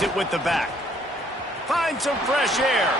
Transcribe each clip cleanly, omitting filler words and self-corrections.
throws it with the back. Finds some fresh air.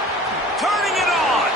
Turning it on.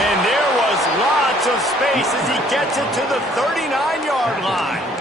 And there was lots of space as he gets it to the 39-yard line.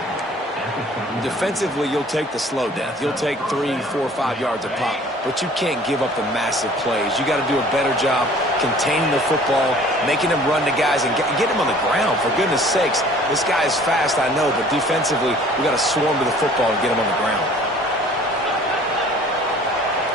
Defensively, you'll take the slow downs. You'll take 3, 4, 5 yards a pop, but you can't give up the massive plays. You got to do a better job containing the football, making him run to guys, and get him on the ground. For goodness sakes, this guy is fast, I know, but defensively, we got to swarm to the football and get him on the ground.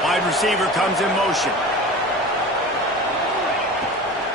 Wide receiver comes in motion.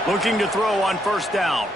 Looking to throw on first down.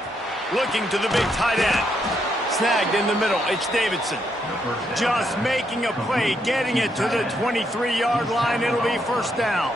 Looking to the big tight end. Snagged in the middle. It's Davidson. Just making a play, getting it to the 23-yard line. It'll be first down.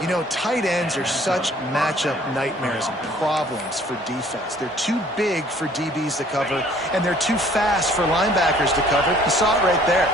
You know, tight ends are such matchup nightmares and problems for defense. They're too big for DBs to cover, and they're too fast for linebackers to cover. You saw it right there.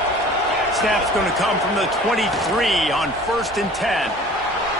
Snap's going to come from the 23 on 1st and 10.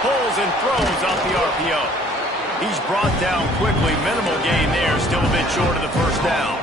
Pulls and throws out the RPO. He's brought down quickly. Minimal gain there. Still a bit short of the first down.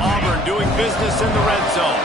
Auburn doing business in the red zone.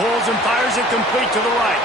Pulls and fires it complete to the right.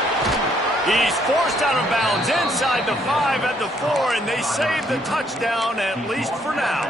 He's forced out of bounds inside the 5 at the 4, and they save the touchdown, at least for now.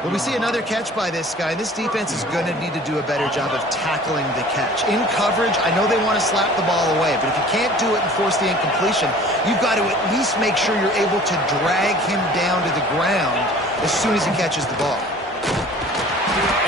Well, we see another catch by this guy. This defense is going to need to do a better job of tackling the catch. In coverage, I know they want to slap the ball away, but if you can't do it and force the incompletion, you've got to at least make sure you're able to drag him down to the ground as soon as he catches the ball.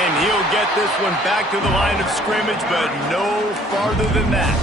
And he'll get this one back to the line of scrimmage, but no farther than that.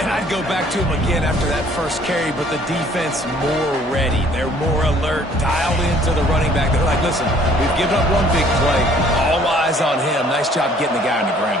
And I'd go back to him again after that first carry, but the defense more ready. They're more alert, dialed into the running back. They're like, listen, we've given up one big play. All eyes on him. Nice job getting the guy on the ground.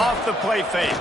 Off the play fake.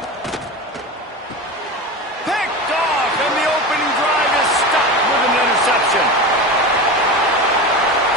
Picked off, and the opening drive is stopped with an interception.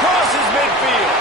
Crosses midfield.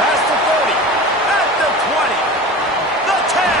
Past the 40. The 20, the 10.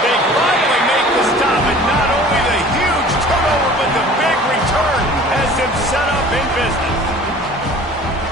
They finally make the stop, and not only the huge turnover, but the big return has them set up in business.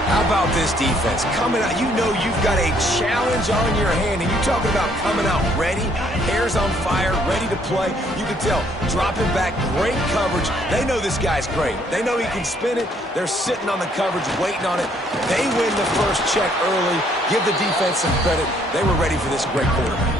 How about this defense? Coming out, you know you've got a challenge on your hand, and you're talking about coming out ready, hair's on fire, ready to play. You can tell, dropping back, great coverage. They know this guy's great. They know he can spin it. They're sitting on the coverage, waiting on it. They win the first check early. Give the defense some credit. They were ready for this great quarterback.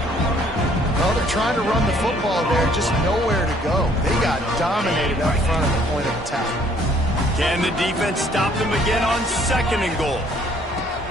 Well, they're trying to run the football there, just nowhere to go. They got dominated up front at the point of attack. Can the defense stop them again on 2nd and goal?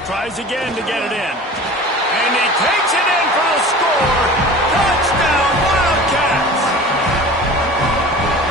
Tries again to get it in. And he takes it in for the score. Touchdown, Wildcats!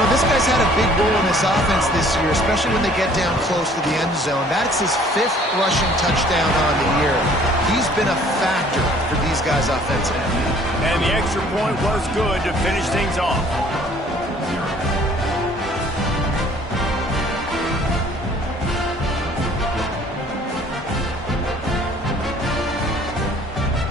Well, this guy's had a big role in this offense this year, especially when they get down close to the end zone. That's his 5th rushing touchdown on the year. He's been a factor for these guys offensively. And the extra point was good to finish things off.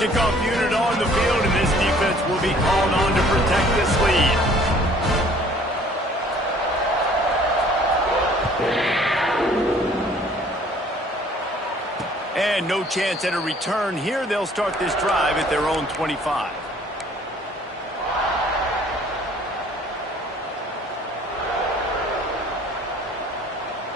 Kickoff unit on the field, and this defense will be called on to protect this lead. And no chance at a return here. They'll start this drive at their own 25.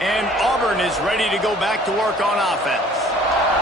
And Auburn is ready to go back to work on offense.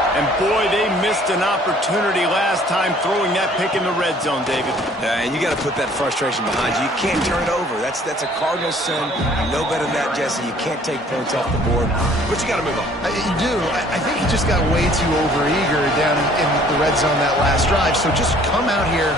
And boy, they missed an opportunity last time throwing that pick in the red zone, David. And you got to put that frustration behind you. You can't turn it over. That's a cardinal sin. You know better than that, Jesse. You can't take points off the board. But you got to move on. You do. I think he just got way too overeager down in the red zone that last drive. So just come out here,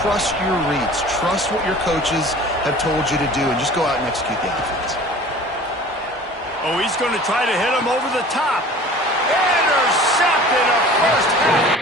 trust your reads, trust what your coaches have told you to do, and just go out and execute the offense. Oh, he's going to try to hit him over the top. Intercepted a first half.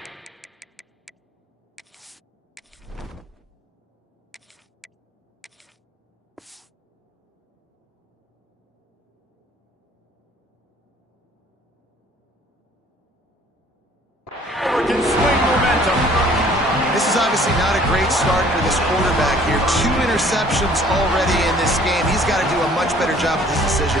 This is obviously not a great start for this quarterback here. 2 interceptions already in this game. He's got to do a much better job with his decision.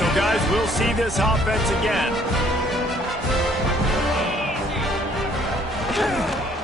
So, guys, we'll see this offense again.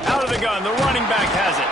Out of the gun, the running back has it.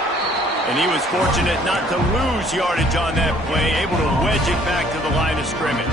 And he was fortunate not to lose yardage on that play, able to wedge it back to the line of scrimmage.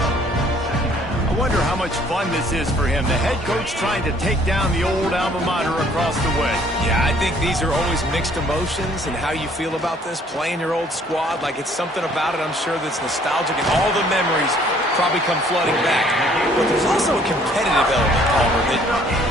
I wonder how much fun this is for him. The head coach trying to take down the old alma mater across the way. Yeah, I think these are always mixed emotions, and how you feel about this, playing your old squad. Like, it's something about it, I'm sure, that's nostalgic, and all the memories probably come flooding back. But there's also a competitive element, Palmer, that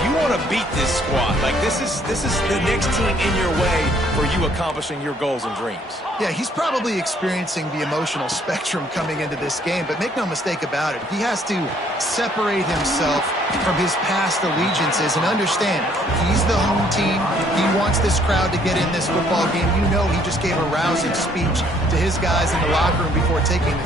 you want to beat this squad. Like, this is the next team in your way for you accomplishing your goals and dreams. Yeah, he's probably experiencing the emotional spectrum coming into this game, but make no mistake about it. He has to separate himself from his past allegiances and understand he's the home team. He wants this crowd to get in this football game. You know, he just gave a rousing speech to his guys in the locker room before taking the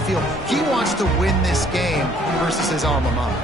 field. He wants to win this game versus his alma mater.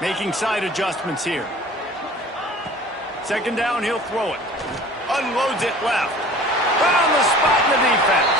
Making side adjustments here. Second down, he'll throw it. Unloads it left. Found the spot in the defense.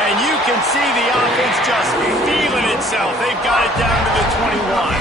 And you can see the offense just feeling itself. They've got it down to the 21.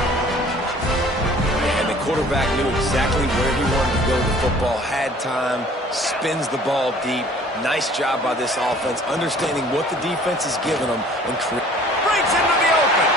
And the quarterback knew exactly where he wanted to go with the football, had time, spins the ball deep. Nice job by this offense, understanding what the defense is giving them. And breaks into the open.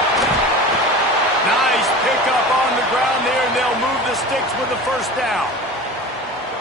Nice pickup on the ground there, and they'll move the sticks with the first down.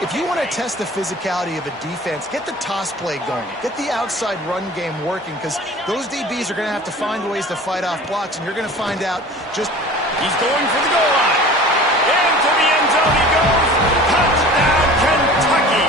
If you want to test the physicality of a defense, get the toss play going. Get the outside run game working, because those DBs are going to have to find ways to fight off blocks, and you're going to find out just... He's going for the goal line. Into the end zone he goes. Touchdown, Kentucky.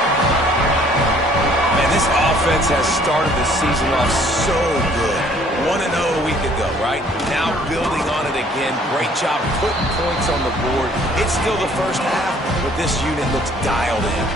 Man, this offense has started the season off so good. 1-0 a week ago, right? Now building on it again. Great job putting points on the board. It's still the first half, but this unit looks dialed in.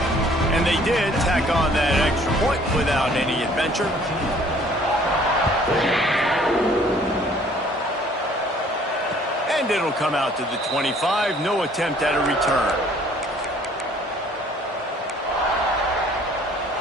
And they did tack on that extra point without any adventure. And it'll come out to the 25. No attempt at a return.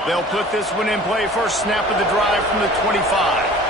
They'll put this one in play. First snap of the drive from the 25.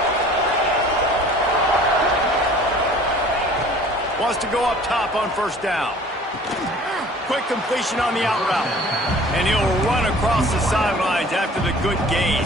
Wants to go up top on first down. Quick completion on the out route. And he'll run across the sidelines after the good gain.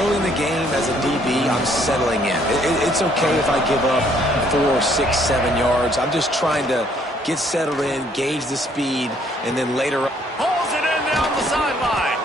Early in the game as a DB, I'm settling in. It's okay if I give up 4, 6, 7 yards. I'm just trying to get settled in, gauge the speed, and then later... Pulls it in down the sideline.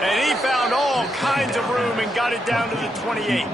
And he found all kinds of room and got it down to the 28.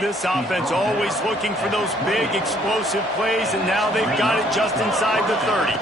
This offense always looking for those big, explosive plays, and now they've got it just inside the 30.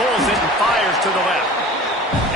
Pulls it and fires to the left.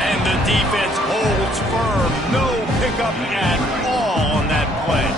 And the defense holds firm. No pickup at all on that play.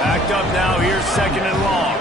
Backed up now. Here's second and long.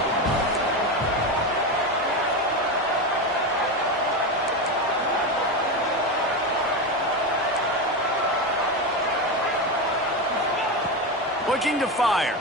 Looking to fire.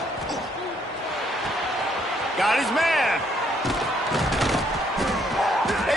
Got his man.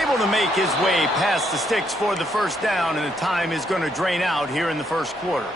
Able to make his way past the sticks for the first down, and the time is going to drain out here in the first quarter.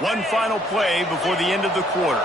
One final play before the end of the quarter.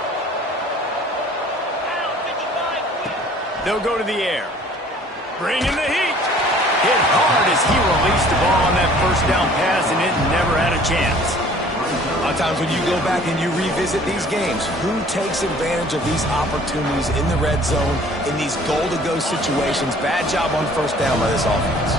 They'll go to the air. Bring in the heat. Hit hard as he released the ball on that first down pass, and it never had a chance. A lot of times when you go back and you revisit these games, who takes advantage of these opportunities in the red zone, in these goal-to-go situations? Bad job on first down by this offense.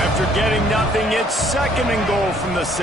After getting nothing, it's second and goal from the 6.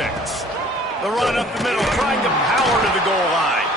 The run up the middle, trying to power to the goal line.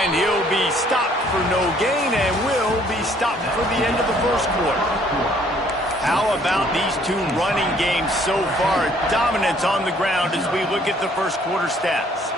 And he'll be stopped for no gain and will be stopped for the end of the first quarter. How about these two running games so far? Dominance on the ground as we look at the first quarter stats.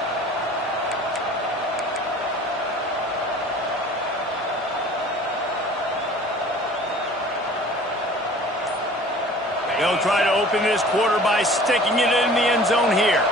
They'll try to open this quarter by sticking it in the end zone here.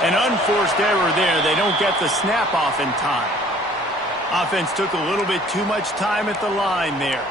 An unforced error there. They don't get the snap off in time. Offense took a little bit too much time at the line there.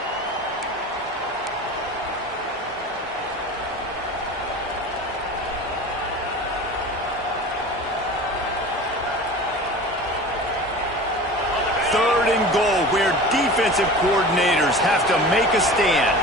Third and goal, where defensive coordinators have to make a stand.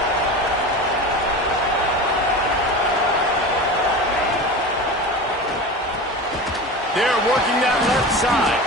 They're working that left side.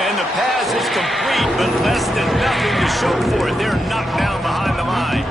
And the pass is complete, but less than nothing to show for it. They're knocked down behind the line.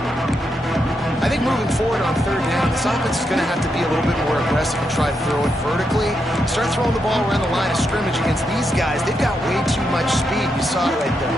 I think moving forward on third down, this offense is going to have to be a little bit more aggressive and try to throw it vertically. Start throwing the ball around the line of scrimmage against these guys. They've got way too much speed. You saw it right there.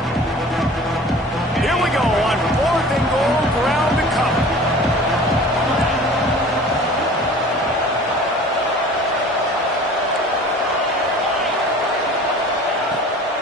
Here we go on fourth and goal, ground to cover.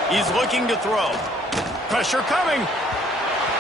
He's looking to throw. Pressure coming.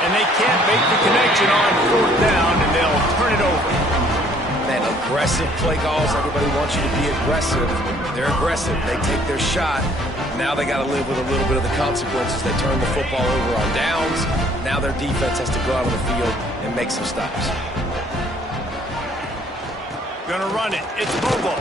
And they can't make the connection on fourth down, and they'll turn it over. Man, aggressive play calls. Everybody wants you to be aggressive. They're aggressive. They take their shot. Now they got to live with a little bit of the consequences. They turn the football over on downs. Now their defense has to go out on the field and make some stops. Gonna run it. It's Bobo.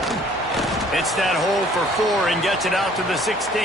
It's that hole for 4 and gets it out to the 16.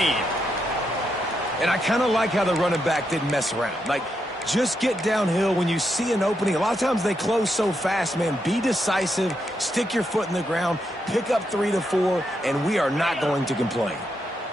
And I kind of like how the running back didn't mess around. Like, just get downhill when you see an opening. A lot of times they close so fast, man. Be decisive, stick your foot in the ground, pick up 3 to 4, and we are not going to complain.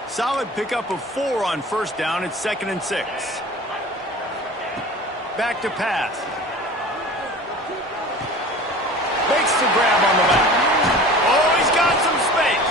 Solid pickup of 4 on first down. It's 2nd and 6. Back to pass. Makes the grab on the left. Oh, he's got some space.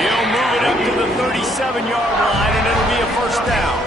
He'll move it up to the 37-yard line, and it'll be a first down.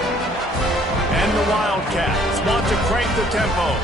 And the Wildcats want to crank the tempo.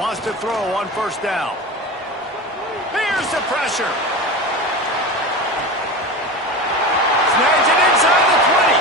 Wants to throw on first down. Here's the pressure. Snags it inside the 20.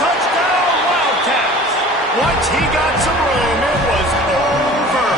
Touchdown, Wildcats. Once he got some room, it was over.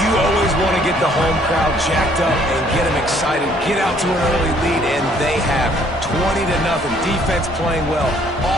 You always want to get the home crowd jacked up and get them excited, get out to an early lead, and they have 20-0. Defense playing well,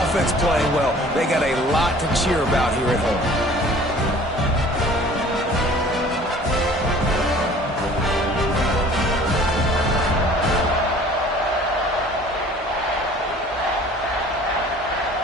offense playing well. They got a lot to cheer about here at home.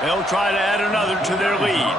They'll try to add another to their lead.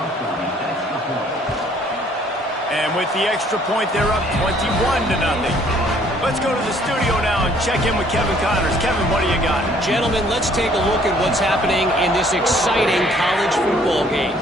And with the extra point, they're up 21-0. Let's go to the studio now and check in with Kevin Connors. Kevin, what do you got? Gentlemen, let's take a look at what's happening in this exciting college football game.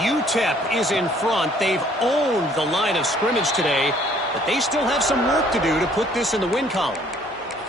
UTEP is in front. They've owned the line of scrimmage today, but they still have some work to do to put this in the win column.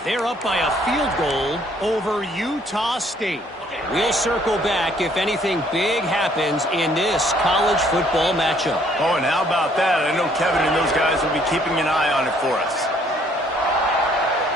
They're up by a field goal over Utah State. We'll circle back if anything big happens in this college football matchup. Oh, and how about that? I know Kevin and those guys will be keeping an eye on it for us.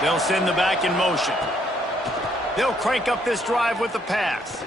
They'll send the back in motion. They'll crank up this drive with the pass.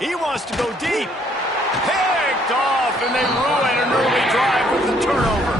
He wants to go deep. Picked off, and they ruin an early drive with the turnover.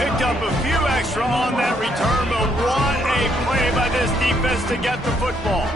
Picked up a few extra on that return, but what a play by this defense to get the football.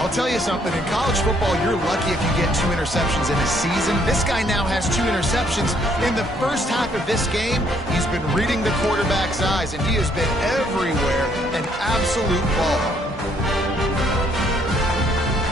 I'll tell you something, in college football, you're lucky if you get 2 interceptions in a season. This guy now has 2 interceptions. In the first half of this game, he's been reading the quarterback's eyes, and he has been everywhere, an absolute ball.